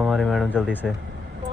देखो हमारी मैडम जल्दी से।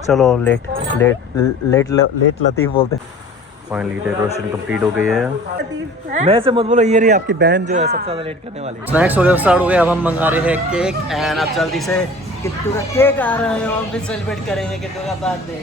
चलो लेट लेट लेट लेट लतीफ़ बोलते हैं। फाइनली डेकोरेशन कंप्लीट हो गई है। मैं से मत बोलो, ये रही आपकी बहन जो है सबसे ज़्यादा लेट करने वाली। स्नैक्स वगैरह स्टार्ट हो गए। अब हम मंगा रहे हैं केक एंड अब जल्दी से किट्टू का केक आ रहा है और भी सेलिब्रेट करेंगे किट्टू का बर्थडे।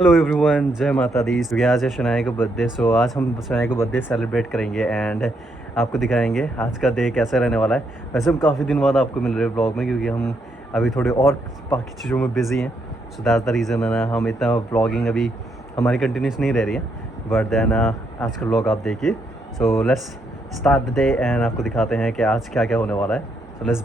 हेलो एवरीवन, जय माता दी। तो आज है शनाया का बर्थडे। सो आज हम शनाया का बर्थडे सेलिब्रेट करेंगे एंड आपको दिखाएंगे आज का डे कैसा रहने वाला है। वैसे हम काफ़ी दिन बाद आपको मिल रहे हैं व्लॉग में, क्योंकि हम अभी थोड़े और बाकी चीज़ों में बिजी हैं। सो दैट्स द रीज़न है ना, हम इतना व्लॉगिंग अभी हमारी कंटिन्यूस नहीं रह रही है। बट देन आज का व्लॉग आप देखिए। So let's start the day and आपको दिखाते हैं कि आज क्या क्या होने वाला है। So let's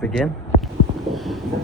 begin.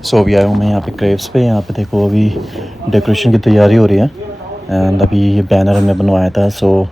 सो अभी आया हूँ मैं यहाँ पे क्रेप्स पे। यहाँ पे देखो अभी डेकोरेशन की तैयारी हो रही है एंड अभी ये बैनर हमने बनवाया था। सो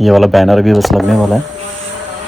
ये वाला बैनर अभी बस लगने वाला है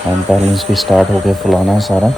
एंड बैलेंस भी स्टार्ट हो गया फुलाना सारा।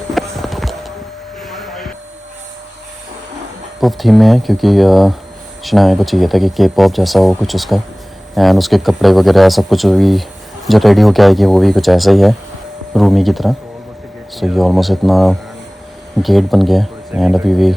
पॉप थीम में है क्योंकि शनाया को चाहिए था कि के पॉप जैसा हो कुछ उसका, एंड उसके कपड़े वगैरह सब कुछ भी जो रेडी होके आएगी वो भी कुछ ऐसा ही है रूमी की तरह। सो ये ऑलमोस्ट इतना गेट बन गया एंड अभी भी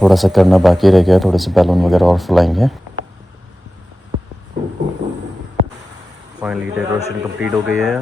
थोड़ा सा करना बाकी रह गया, थोड़े से बैलून वगैरह और फुलाएंगे। फाइनली डेकोरेशन कंप्लीट हो गई है।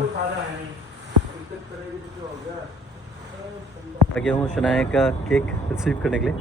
आ गया हूँ शनाया का केक रिसीव करने के लिए।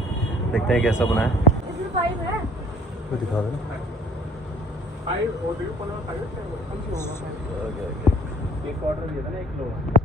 देखते हैं कैसा बना है। तो दिखा दो।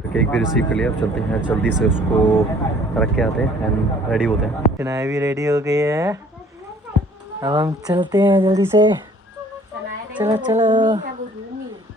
तो केक भी रिसीव कर लिया। अब चलते हैं जल्दी से उसको रख के आते हैं एंड रेडी होते हैं। शनाया भी रेडी हो गई है। अब हम चलते हैं जल्दी से। चलो चलो।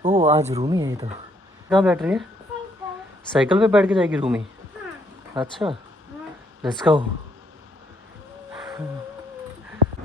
ओ आज रूमी है ये तो। कहाँ बैठ रही है? साइकिल पे बैठ के जाएगी रूमी? अच्छा लेट्स गो।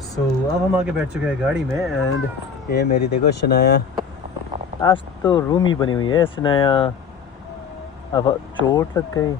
सो अब हम आके बैठ चुके हैं गाड़ी में एंड ये मेरी देखो शनाया। आज तो रूमी बनी हुई है शनाया। अब चोट लग गई।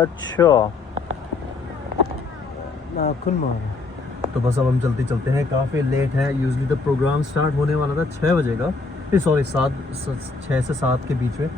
अच्छा नाखून मार। तो बस अब हम चलते चलते हैं, काफ़ी लेट है। यूजली तो प्रोग्राम स्टार्ट होने वाला था 6 बजे का, सॉरी 6 से 7 के बीच में,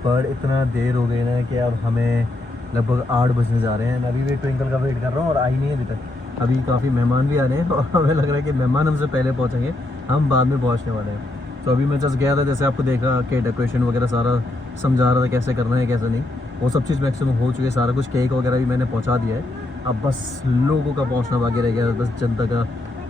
पर इतना देर हो गई ना कि अब हमें लगभग 8 बजने जा रहे हैं। अभी भी ट्विंकल का वेट कर रहा हूँ और आई नहीं है अभी तक। अभी काफ़ी मेहमान भी आ रहे हैं और हमें लग रहा है कि मेहमान हमसे पहले पहुँचेंगे, हम बाद में पहुँचने वाले हैं। तो अभी मैं जस्ट गया था, जैसे आपको देखा कि डेकोरेशन वगैरह सारा समझा रहा था कैसे करना है कैसे नहीं, वो सब चीज़ मैक्सिमम हो चुकी है। सारा कुछ केक वगैरह भी मैंने पहुँचा दिया है। अब बस लोगों का पहुंचना बाकी रह गया, बस जनता का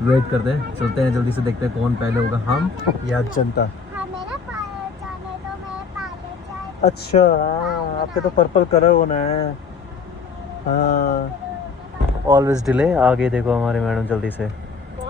वेट करते हैं। चलते हैं जल्दी से, देखते हैं कौन पहले होगा, हम या जनता। अच्छा आपके तो पर्पल कलर होना है। हाँ ऑलवेज डिले। आगे देखो हमारी मैडम जल्दी से।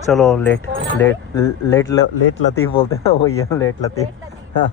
चलो लेट लेट लेट लेट लतीफ़ बोलते हैं, वही है लेट लतीफ़। हाँ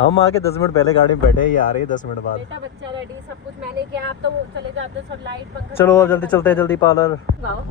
हम आके 10 मिनट पहले गाड़ी में बैठे, ये आ रही है 10 मिनट बाद। बेटा बच्चा रेडी, सब कुछ मैंने किया, आप तो चले जाते सब लाइट पंखा। चलो अब जल्दी चलते हैं, जल्दी पार्लर।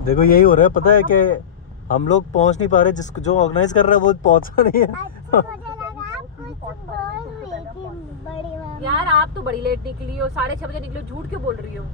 देखो यही हो रहा है, पता है कि हम लोग पहुंच नहीं पा रहे, जिसको जो ऑर्गेनाइज कर रहा है वो पहुंचा नहीं है। यार आप तो बड़ी लेट निकली हो, 6:30 बजे निकली हो, झूठ क्यों बोल रही हो?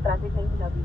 ट्रैफिक नहीं मिला अभी।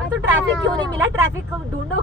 तो ट्रैफिक क्यों नहीं मिला? ट्रैफिक को ढूंढो।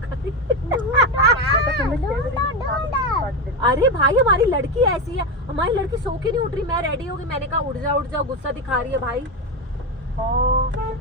अरे भाई हमारी लड़की ऐसी है, हमारी लड़की सो के नहीं उठ रही। मैं रेडी हो गई, मैंने कहा उठ जाओ, गुस्सा दिखा रही है भाई।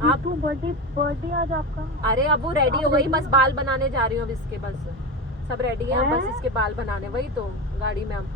आप तो बर्थडे आज आपका। अरे अब वो रेडी हो गई, बस बाल बनाने जा रही हूँ अब इसके, बस सब रेडी है, बस इसके बाल बनाने। वही तो गाड़ी में हम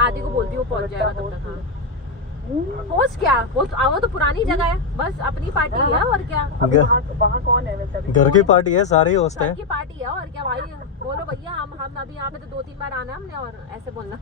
आदि को बोलती हूँ पहुँच जाएगा तब तक। होस्ट क्या, वो तो पुरानी जगह है, बस अपनी पार्टी है और क्या। वहाँ कौन है वैसे? घर की पार्टी है, सारे होस्ट हैं। घर की पार्टी है और क्या भाई। बोलो भैया हम अभी यहाँ पे तो 2-3 बार आना हमने, और ऐसे बोलना।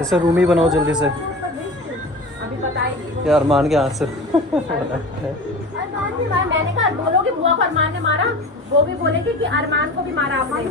इसे रूमी बनाओ जल्दी से। अभी बताएगी यार मान के हाथ से। अरमान भी मारा, मैंने कहा बोलोगे बुआ को अरमान ने मारा, वो भी बोलेगी कि अरमान को भी मारा आपने।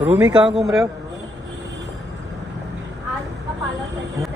रूमी कहाँ घूम रहे हो? आज का पार्लर सेक्शन लग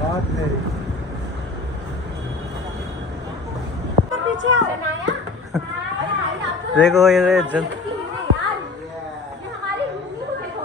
रहा है। पीछे आओ। शनाया, अरे भाई आप तो देखो ये जन यार, ये हमारी रूमी को देखो।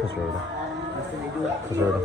खुश रहो खुश रहो।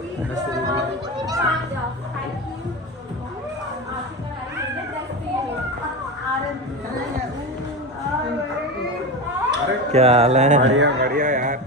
क्या हाल है? बढ़िया बढ़िया यार।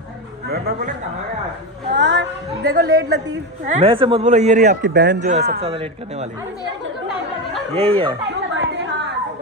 मैं बोले कहाँ है आज? यार देखो लेट लतीफ है। मैं से मत बोलो, ये रही आपकी बहन जो है सबसे ज्यादा लेट करने वाली। यही है।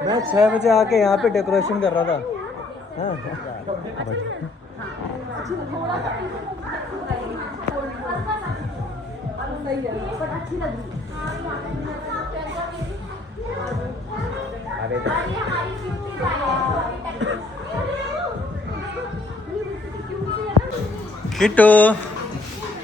मैं 6 बजे आके यहाँ पे डेकोरेशन कर रहा था। हाँ। अरे किट्टू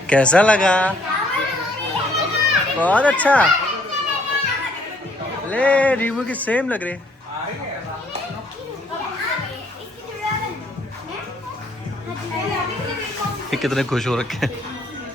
कैसा लगा? बहुत अच्छा। ले रीमू की सेम लग रही। कितने खुश हो रखे हैं।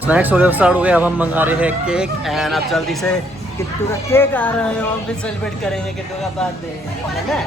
स्नैक्स वगैरह स्टार्ट हो गए। अब हम मंगा रहे हैं केक एंड अब जल्दी से किट्टू का केक आ रहा है और फिर सेलिब्रेट करेंगे किट्टू का बर्थडे है ना?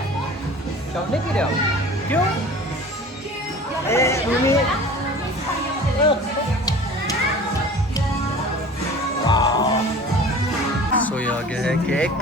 कब नहीं पी रहे हो? क्यों? ए रूमी सो ये आ गया है केक।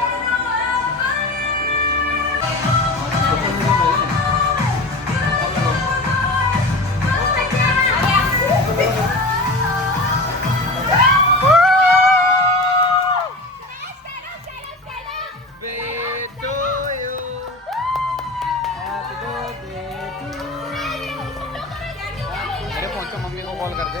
मेरे फोन से मम्मी को कॉल कर दे।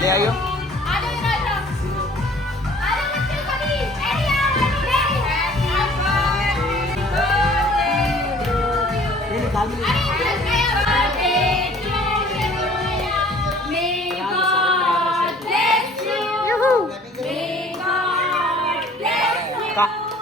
ले आइयो।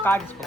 काट इसको।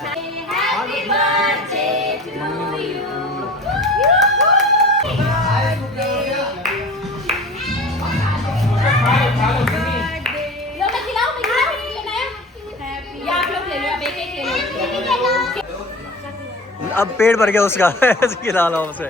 अब पेट भर गया उसका ऐसे खिला लो उसे।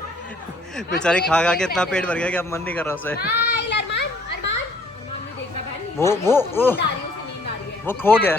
बेचारी खा खा के इतना पेट भर गया कि अब मन नहीं कर रहा उसे। वो खो गया।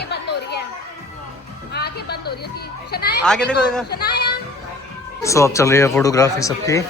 आगे देखो देखो। सो अब चल रही है फोटोग्राफी सबकी।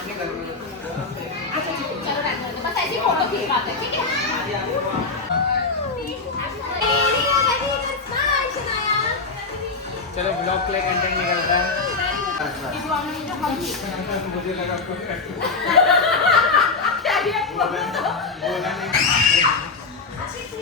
चलो ब्लॉग के लिए कंटेंट निकल रहा है।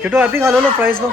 किटू आप ही खा लो ना फ्राइज लो।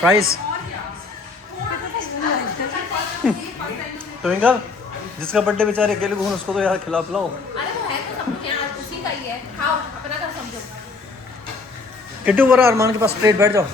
फ्राइज ट्विंकल जिसका बर्थडे बेचारे अकेले घूम उसको तो यार खिला पिलाओ। किट्टू बोरा अरमान के पास प्लेट बैठ जाओ।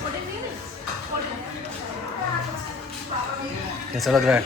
कैसा लग रहा है?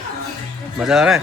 मजा आ रहा है?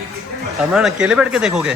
अरमान अकेले बैठ के देखोगे?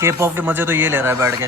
के पॉप के मजे तो ये ले रहा है बैठ के।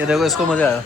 ये देखो इसको मजा आया।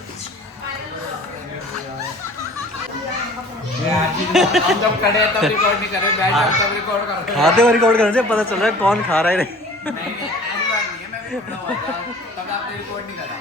हम जब खड़े हैं तब रिकॉर्ड नहीं कर रहे, बैठ जाओ तब रिकॉर्ड कर रहे हैं। खाते हुए रिकॉर्ड करने से पता चल रहा है कौन खा रहा है। नहीं ऐसी बात नहीं है, मैं भी खड़ा हुआ था तब आपने रिकॉर्ड नहीं करा।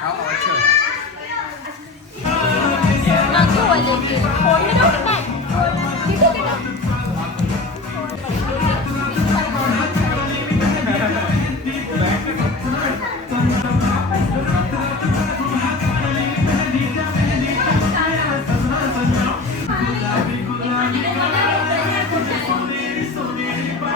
हाँ अच्छा हो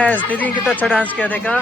यस दीदी ने कितना अच्छा डांस किया देखा।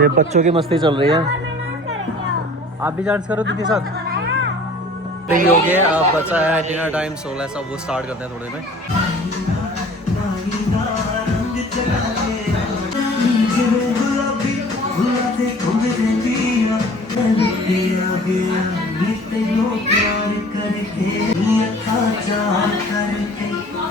ये बच्चों की मस्ती चल रही है। आप भी डांस करो दीदी साथ। फ्री हो गए, अब बचा है डिनर टाइम, 16 सब वो स्टार्ट करते हैं थोड़े में।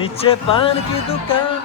नीचे पान की दुकान।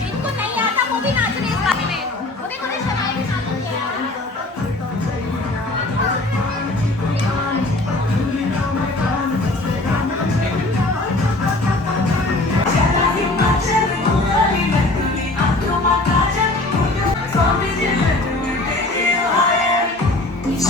जिनको नहीं आता वो भी नाच रहे इस गाने में। वो देखो ना शरारे नाच रहे हैं।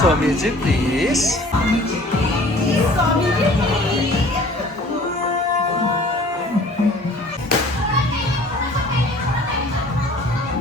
So music please.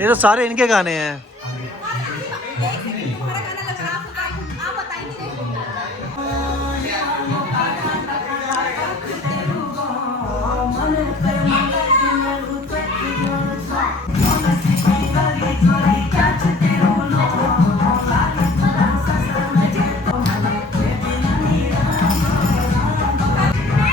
ये तो सारे इनके गाने हैं।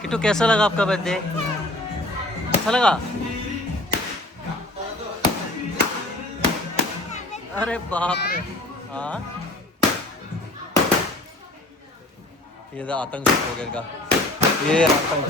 किट्टू कैसा लगा आपका बर्थडे? अच्छा लगा? अरे बाप रे। हाँ ये तो आतंक हो गया इनका, ये आतंक।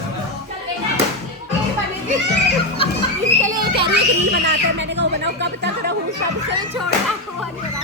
इसके लिए कह रही है रील बनाते हैं। मैंने कहा बनाओ, कब तक रहूं सबसे छोटा होने वाला।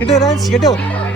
Get it, Rance, get it.